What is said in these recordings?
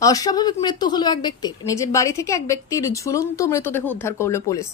অস্বাভাবিক মৃত্যু হলো এক ব্যক্তির। নিজের বাড়ি থেকে এক ব্যক্তির ঝুলন্ত মৃতদেহ উদ্ধার করল পুলিশ।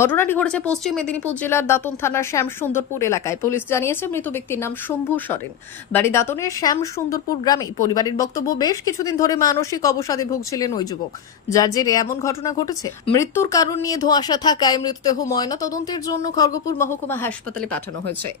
ঘটনাটি ঘটেছে পশ্চিম মেদিনীপুর জেলার দাঁতন থানার শ্যামসুন্দরপুর এলাকায়। পুলিশ জানিয়েছে মৃত ব্যক্তির নাম শম্ভু সরেন, বাড়ি দাঁতনের শ্যামসুন্দরপুর গ্রামে। পরিবারের বক্তব্য, বেশ কিছুদিন ধরে মানসিক অবসাদে ভুগছিলেন ওই যুবক, যার জেরে এমন ঘটনা ঘটেছে। মৃত্যুর কারণ নিয়ে ধোঁয়াশা থাকায় মৃতদেহ ময়না তদন্তের জন্য খড়গপুর মহকুমা হাসপাতালে পাঠানো হয়েছে।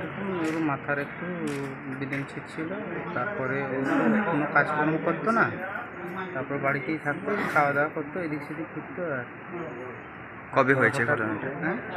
এরকম মাথার একটু ব্রেন ছিল, তারপরে ও কোনো কাজকর্ম করতো না, তারপর বাড়িতেই থাকতো, খাওয়া দাওয়া করতো, এদিক সেদিক ঘুরতো। আর কবে হয়েছে ঘটনাটা?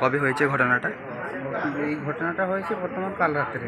কবে হয়েছে ঘটনাটা? এই ঘটনাটা হয়েছে বর্তমান কাল রাত্রে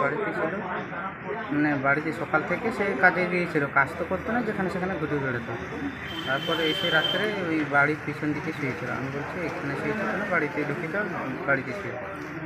বাড়িতে ছিল, মানে বাড়িতে সকাল থেকে সে কাজে গিয়েছিল, কাজ তো করতো না, যেখানে সেখানে ঘুরে বেড়াতো। তারপরে এসে রাত্রে ওই বাড়ির পিছন দিকে শুয়েছিল। আমি বলছি এখানে শুয়েছিল না, বাড়িতে ঢুকে যাও, বাড়িতে শুয়ে।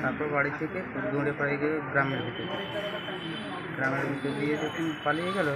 তারপর বাড়ি থেকে দৌড়ে পালিয়ে গেল গ্রামের ভিতর দিয়ে যখন পালিয়ে গেল,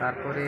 তারপরে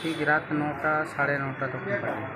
ঠিক রাত 9টা সাড়ে 9টা তখন পালিয়ে।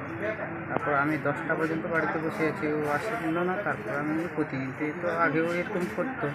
তারপর আমি 10টা পর্যন্ত বাড়িতে বসে আছি, ও আসছিল না। তারপর আমি প্রতিদিন তো আগেও এরকম করতো,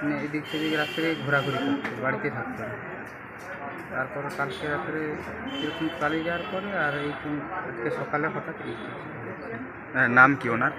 মানে এদিক সেদিক রাত্রে ঘোরাঘুরি করতো, বাড়িতে থাকতো। তারপর কালকে রাত্রে এরকম পালিয়ে যাওয়ার পরে আর এইরকম আজকে সকালে হঠাৎ নাম কি ওনার?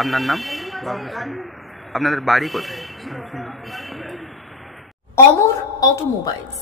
আপনার নাম? আপনাদের বাড়ি কোথায়? অমর অটোমোবাইলস,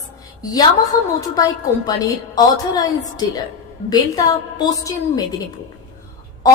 ইয়ামাহা মোটরবাইক কোম্পানির অথরাইজড ডিলার, বেলদা, পশ্চিম মেদিনীপুর।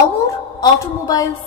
অমর অটোমোবাইলস,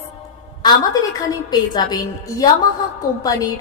আমাদের এখানে পেয়ে যাবেন ইয়ামাহা কোম্পানির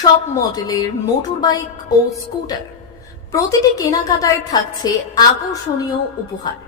সব মডেলের মোটরবাইক ও স্কুটার। প্রতিটি কেনাকাটায় থাকছে আকর্ষণীয় উপহার,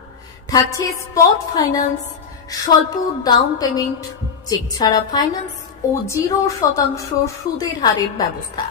থাকছে স্পট ফাইন্যান্স, স্বল্প ডাউন পেমেন্ট, চেক ছাড়া ফাইন্যান্স ও 0% সুদের হারের ব্যবস্থা।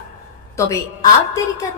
তবে আর দেরি কেন?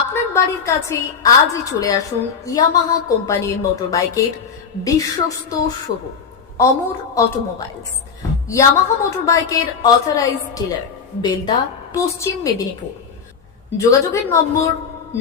আপনার বাড়ির কাছেই আজই চলে আসুন ইয়ামাহা কোম্পানির মোটরবাইকের বিশ্বস্ত শোরুম অমর অটোমোবাইলস, ইয়ামাহা মোটরবাইকের অথরাইজড ডিলার, বেলদা, পশ্চিম মেদিনীপুর। যোগাযোগের নম্বর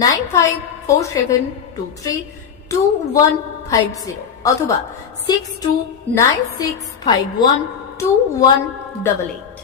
9547232150 অথবা 6296512188।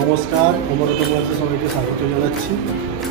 নমস্কার, অমর অটোমোবাইলসে সবাইকে স্বাগত জানাচ্ছি।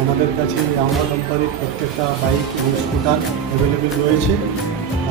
আমাদের কাছে ইয়ামাহা কোম্পানির প্রত্যেকটা বাইক এবং স্কুটার অ্যাভেলেবেল রয়েছে।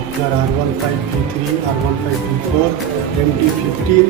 আপনার R15 V3, R15 V4, MT-15,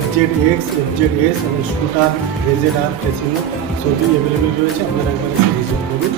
FZX, FZS এবং স্কুটার RZR, ফেসিনো সবই অ্যাভেলেবেল রয়েছে। আপনারা একবার ভিজিট করুন।